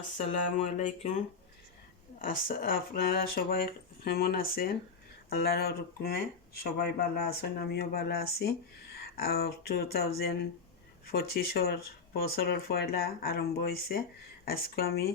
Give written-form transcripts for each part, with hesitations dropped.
আসসালামু আলাইকুম। আপনারা সবাই কেমন আছেন? আল্লাহর হুকুমে সবাই ভালো আছেন, আমিও ভালো আছি। 2025 বছরের পয়লা আরম্ভ হয়েছে। আজকে আমি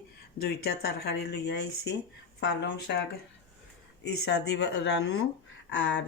দুইটা তরকারি লইয়া আইছি। পালং শাক ইসা দি রানু আর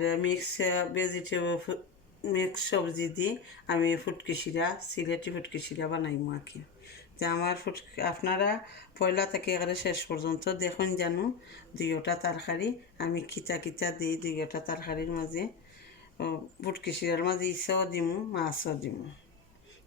মিক্স সবজি দিয়ে আমি সিলেটি ফুটকিশিরা বানাইমু আর কি। যে আমার আপনারা পয়লা থেকে একেবারে শেষ পর্যন্ত দেখুন জানো দুইটা তরকারি আমি খিচা খিচা দিই। দুইটা তরকারির মাঝে ফুটকিশিরার মাঝে ইসাও দিমু, মাছও দিমু।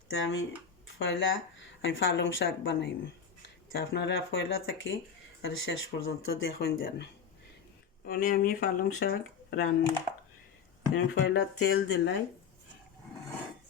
তা আমি পালং শাক বানাইমু। তা আপনারা পয়লা থেকে আর শেষ পর্যন্ত দেখুন জানো। আমি পালং শাক রান্না আমি পয়লা তেল দিলাই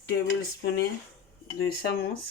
টেবিল স্পুনে 2 চামচ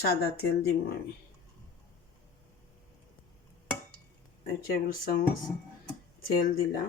সাদা তেল দিব। আমি 2 টেবিল চামচ তেল দিলাম।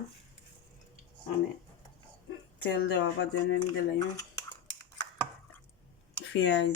তেল দেওয়া বাদে আমি দিলাম পেঁয়াজ,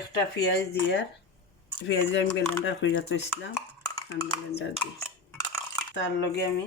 একটা পেঁয়াজ দিয়ে পেঁয়াজ আমি ব্লেন্ডার করিয়া তুইছিলাম। আমি ব্লেন্ডার দিই তার লগে আমি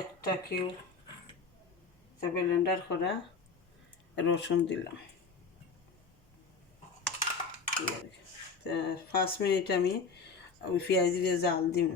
একটা ব্লেন্ডার করা রসুন দিলাম। 5 মিনিট আমি ওই পেঁয়াজ দিয়ে জাল দিব।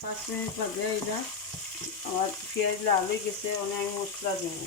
5 মিনিট বাদে এটা আমার পেঁয়াজ লাল হয়ে গেছে। আমি মশলা দিব।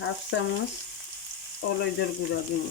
1/2 চামচ হলুদের গুঁড়া দিব,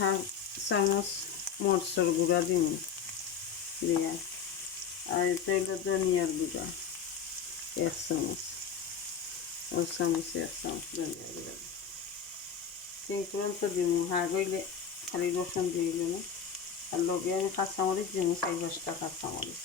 1/2 চামচ মরচর গুঁড়া দিব দিয়া আর তৈল ধনিয়ার গুঁড়া 1 চামচ, 1 চামচ ধনিয়ার গুঁড়া তিন দিব। হইলে খালি রসুন দিয়ে দিল আর লগে আমি কাঁচামরিচ দিব 4-5টা কাঁচামরিচ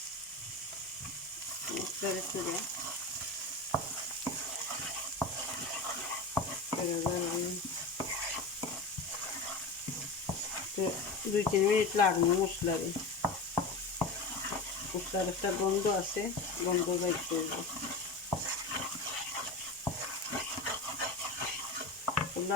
মশলারে করে 2-3 মিনিট লাগবে। মশলার একটা গন্ধ আছে, গন্ধ যাইতে হবে।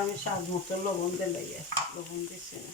আমি স্বাদ মতো লবণ দিলাই, লবণ দিছি না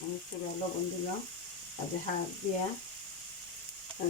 আমি চূড়া লবণ দিলাম। আজ হাত দিয়া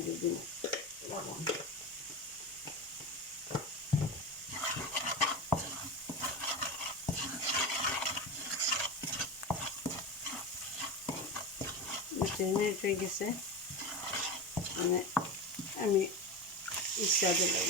দিব লবণ। মিনিট হয়ে গেছে। আমি ইচ্ছা দিলাই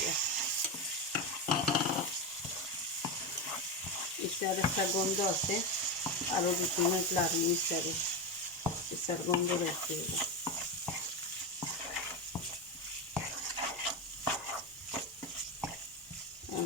ইচ্ছার একটা গন্ধ আছে, আরও 2-3 মিনিট লাগবে ইচ্ছার গন্ধ রাখতে হবে।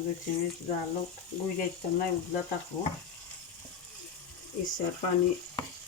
2-3 মিনিট জালো গুই যাইতাম না, উজলা থাকবো। ইচ্ছার পানি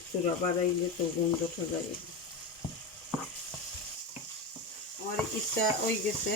চূড়া বাড়াইলে তো গন্ধটা যাবে। আমার ইচ্ছা হয়ে গেছে,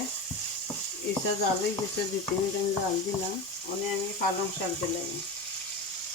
ইচ্ছা জাল হয়ে গেছে। 2-3 মিনিট আমি জাল দিলাম। আমি পালং শাক দিলাম।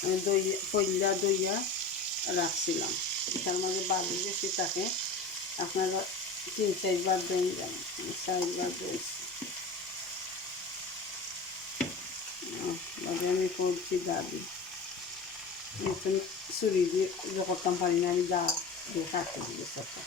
আমি দইয়া রাখছিলাম। তার মাঝে বালি বেশি থাকে, আপনারা 3-4 বার দেন যান, 4 বার দিয়েছি। আমি করছি দাদি নতুন ছুরি দিয়ে করতাম পারি না, আমি দা দিয়ে কাটতে দিয়ে সবটা।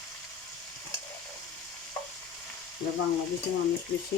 বাংলাদেশের মানুষ বেশি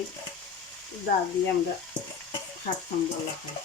দা দিয়ে আমরা কাটতাম বলা হয়,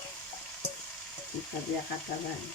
মুখা দিয়ে কাটা যায় না।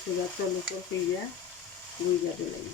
চুলা চলে ফিরিয়া গুইয়া দিলাম।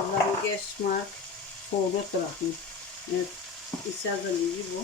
আমি গ্যাস মার্ক ফোরত রাখুন, ইচ্ছা জ্বলিয়ে দিব।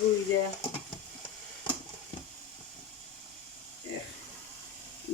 গুইয়া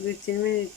2-3 মিনিট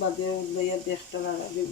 বাদে লইয়া দেখতে লাগা দিব।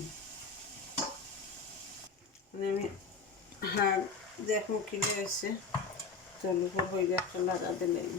আমি দেখুন কিনে হয়েছে, চলু হয়ে একটা লাগা দিলাম।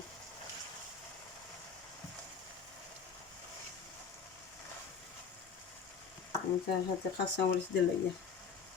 আমি তার সাথে কাঁচামরিচ দিলাই,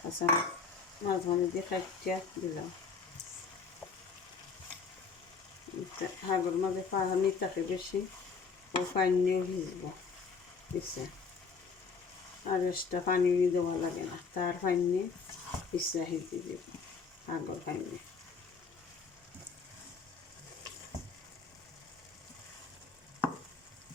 কাঁচামরিচ মাছ মানে দিয়ে কাটিয়া দিলাম। হাগর মাঝে পানি থাকে বেশি, ও পানিও ভিজব পিসে, আর এক্সট্রা পানি দেওয়া লাগে না, তার পানি পিসা হিজে দিব হাগর পানি।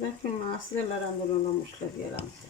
দেখি মাছ জেলা রাঁধুনো না মশলা দিয়ে রাঁধতে।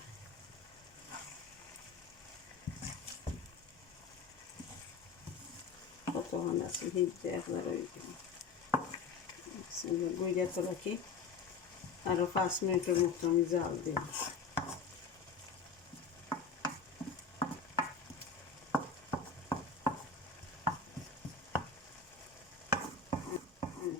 কতক্ষণ আছে হিজতে একবার ওই গুইরা তো রাখি, আরও 5 মিনিটের মতো আমি জাল দিই।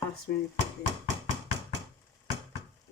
5 মিনিট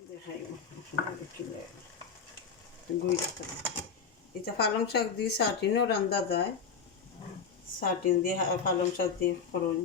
দেখাই গুইরা। এটা পালং শাক দিয়ে চাটিনও রান্ধা যায়, চাটিন দিয়ে পালং শাক দিয়ে করুন,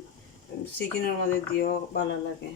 চিকেনের মধ্যে দিয়েও ভালো লাগে।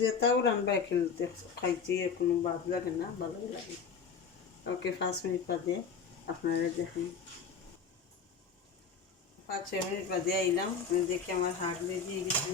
যেটাও রান্না খেলতে খাইতে কোনো বাদ লাগে না, ভালোই লাগে। ওকে 5 মিনিট বাদে আপনারা দেখেন। 5-6 মিনিট বাদে আইলাম, আমি দেখি আমার হাঁক রেডি হয়ে গেছে,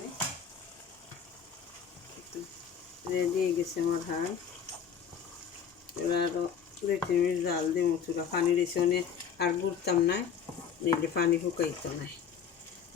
রেডি হয়ে গেছে আমার হাঁক। এবার আরও 2-3 মিনিট জাল দিয়ে চুলা পানি দিয়েছে অনেক, আর গুড়তাম না, নিলে পানি শুকাইতো না।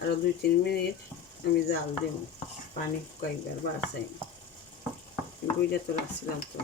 আরও 2-3 মিনিট আমি জাল দিব, পানি শুকাইবার বাড়াই। গুইটা তো রাখছিলাম, তো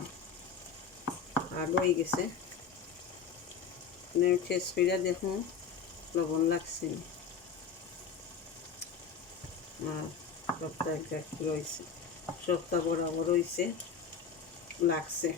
আগ হয়ে গেছে। টেস্ট করে দেখুন লবণ লাগছে, সপ্তাহ একটা রয়েছে, সপ্তাহ বরাবর রয়েছে লাগছে।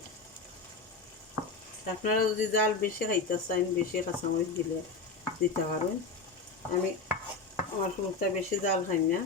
আপনারা যদি জাল বেশি খাইতে চান, বেশি কাঁচামরিচ দিলে দিতে পারেন। আমি আমার শুরুটা বেশি জাল খাই না,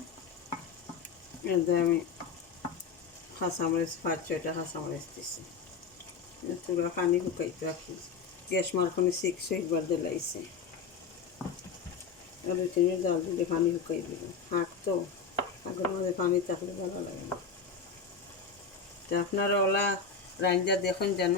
আমি কাঁচামরিচ 5-6টা কাঁচামরিচ দিছি। পুরো পানি শুকাইতে রাখি, গ্যাস মারখানে 6 একবার দিলাইছে। আর 2-3 মিনিট জাল দিলে পানি শুকাই দিব। হাঁক তো হাঁকের মধ্যে পানি থাকলে ভালো লাগে না। তো আপনারা ওলা রাঞ্জা দেখুন যেন,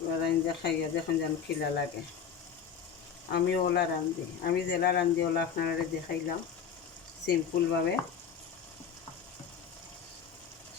ওলা রাঞ্জা খাইয়া দেখুন যেন খিলা লাগে। আমি ওলা রান্ধি, আমি জেলা রান্ধি ওলা আপনারা দেখাইলাম সিম্পলভাবে।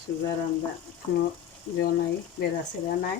সুগার রান্ধা কোনো নাই, বেড়া সেরা নাই।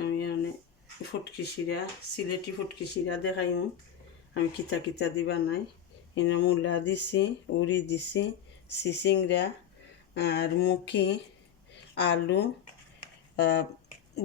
আমি অনেক ফুটকি শিরা, সিলেটি ফুটকি শিরা দেখাইমু আমি কিতা কিতা দিবা নাই। এনে মূলা দিছি, উড়ি দিছি, চিচিংড়া আর মুখি, আলু,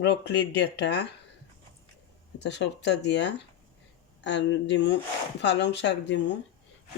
ব্রকলির ডেটা, এটা সবটা দিয়া, আর দিমু পালং শাক দিমু,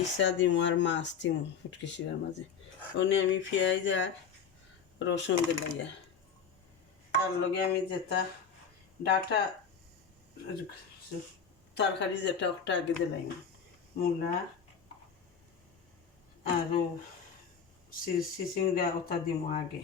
ইসা দিমু, আর মাছ দিমু ফুটকি শিরার মাঝে। ওনে আমি পেঁয়াজ আর রসুন দিলাইয়া, তার লগে আমি যেটা ডাটা তরকারি যেটা ওটা আগে দিলাম, মূলা আর চিচিংড়া ওটা দিব আগে।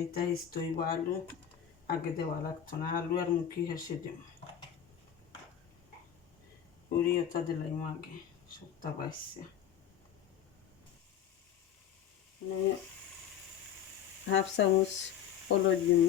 এইটা ইস্তইব, আলু আগে দেওয়া লাগতো না, আলু আর মুখি হেসে দিব। উড়ি ওটা দিলাম আগে, সবটা পাইছে। 1/2 চামচ হলুদ দিব,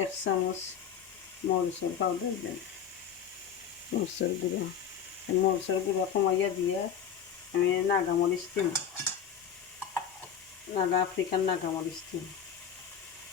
1 চামচ মরিচের পাউডার দেন, মরিচের গুঁড়া। মরিচের গুঁড়া কমাইয়া দিয়ে আমি নাগামরিচ দিন, নাগা আফ্রিকান নাগামরিচ দিন।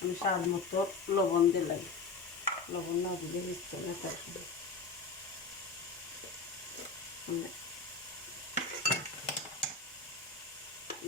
আমি স্বাদ মতো লবণ দিলাই, লবণ না দিলে মিশতো না তারপরে।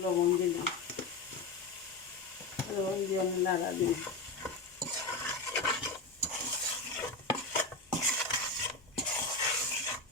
লবণ দিলাম, লবণ দিয়ে আমি নাড়া দিই।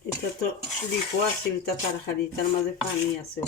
এটা তো ডিপো আছে, এটা তরকারি, তার মাঝে পানি আছে,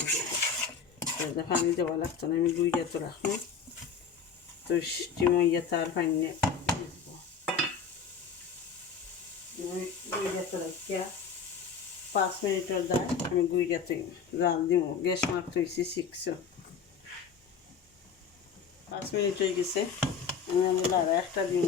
পানি দেওয়া লাগতো না। আমি দুইটা তো রাখবো, তো স্টিমইয়া তার পানি ভিজবো। দুইটা তো রাখিয়া 5 মিনিটের দায় আমি গুইটাতে জাল দিব। গ্যাস মারতে হয়েছি 600। 5 মিনিট হয়ে গেছে, আমি লাড়া একটা দিব,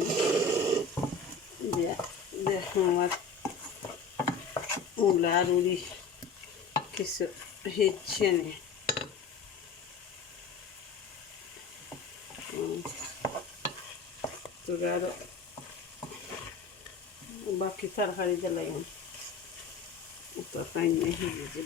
দেখুন আমার মূলা আর উড়ি কিছু হিচ্ছে নে তোরা আরো বাকি তরকারি দিলাই তো পাই নেই হিজে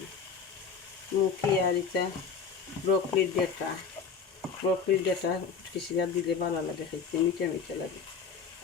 মুখি আর এটা ব্রকলির ডেটা কৃষিরা দিলে ভালো লাগে খাইতে মিঠা মিঠা লাগে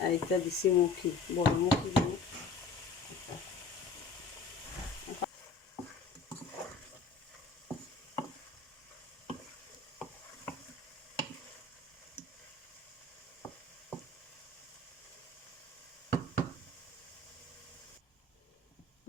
আর এটা দিছি মুখি বড় মুখি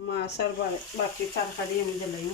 মাছ আর বাকি তরকারি আমি দিলাই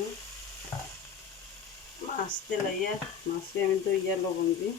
মাছ দিলাইয়া মাছটি আমি দইয়া লবণ দিই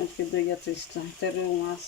আজকে দইয়া চেষ্টা তেরো মাছ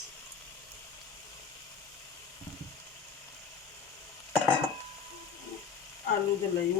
আলু দিলাই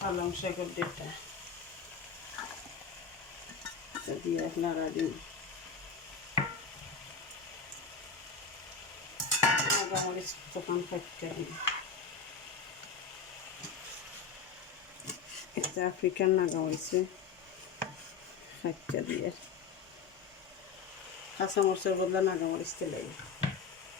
পালং শাকের ডেটা দিয়ে নাড়া দিই নাগামরিচ তখন কাটতে দিই এটা আফ্রিকান নাগামরিচে কাটতে দিয়ে কাঁচামরিচের বদলে নাগামরিচ দিলাই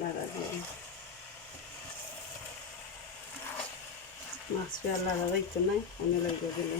নাড়া দিয়ে মাছ পেয়ার লাড়া যাইতো নাই আমি লাগিয়ে দিলে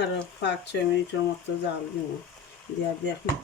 আরো 5-6 মিনিটের মতো জাল দিব দিয়া দেখুন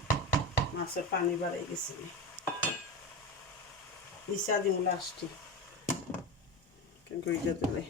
মাছের পানি বাড়াই গেছে দিশা দিব লাস্টে গইটা দিলে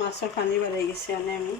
মাছের পানি বাড়াই গেছে আমি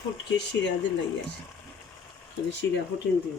ফুটকি শিরা দিলাই আর যদি শিরা ফুটিন দিব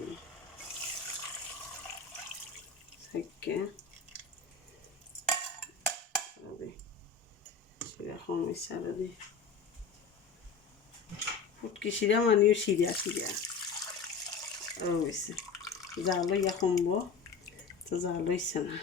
শিরা কমিছে আরো দি ফুটকি শিরা মানিও শিরা হয়েছে জাল হইয়া কমবো তো জাল হয়েছে না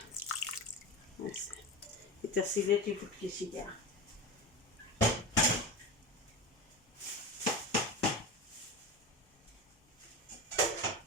এটা সিলেটি ফুটকি শিরা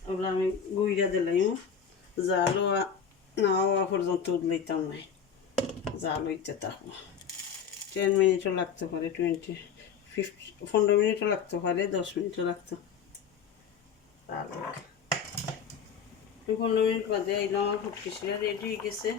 ওগুলো আমি গুইরা দিলাই জাল না হওয়া পর্যন্ত উদলাইতাম নাই জাল হইতে থাকবো 10 মিনিটও লাগতে পারে 15 মিনিটও লাগতে পারে 10 মিনিটও লাগতে 15 মিনিট বাদে আইলাম আমার ফুটকি শিরা রেডি হয়ে গেছে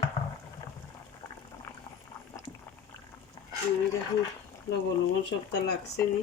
দেখুন লবণ সবটা লাগছে নি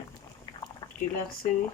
ফুটকি লাগছে নি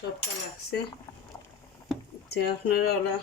সবটা লাগছে আপনারা ওলা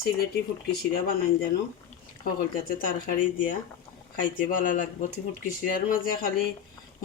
সিলেটি ফুটকি শিরা বানাই জানো সকলটাতে তরকারি দিয়া খাইতে ভালো লাগবো ফুটকি শিরার মাঝে খালি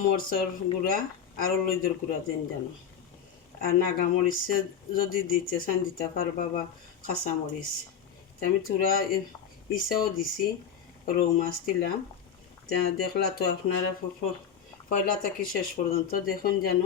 মরচর গুঁড়া আর লইদর গুঁড়া দেন জানো আর নাগামরিচ যদি দিতে চান দিতে পারবা বা কাঁচামরিচ আমি তোরা ইচ্ছাও দিছি রৌ মাছ দিলাম দেখলা তো আপনারা পয়লা থেকে শেষ পর্যন্ত দেখুন যেন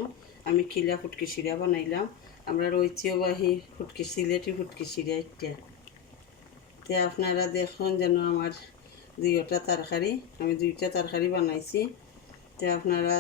আমি কিলা ফুটকি শিরা বানাইলাম আমরা ঐতিহ্যবাহী সিলেটি ফুটকি শিরা এটা আপনারা দেখুন যেন আমার দুইটা তরকারি আমি 2টা তরকারি বানাইছি আপনারা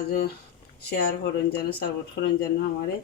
শেয়ার করেন যেন সাপোর্ট করেন যেন আমারে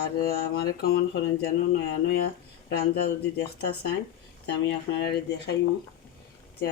আর আমার কমেন্ট করেন যেন নয়া রান্না যদি দেখতে চান তো আমি আপনারা দেখাইম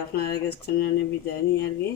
আপনারা গেস্ট বিদায় নিয়ে আর কি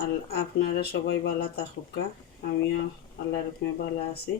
আর আপনারা সবাই ভালো থাকুকা আমিও আল্লাহর হুকুমে ভালো আছি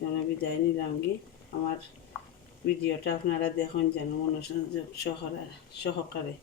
যেন বিদায় নিলাম কি আমার ভিডিওটা আপনারা দেখুন যেন মনোসংযোগ সহকারে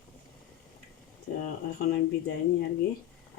তো এখন আমি বিদায় নিই আর কি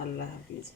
আল্লাহ হাফিজ।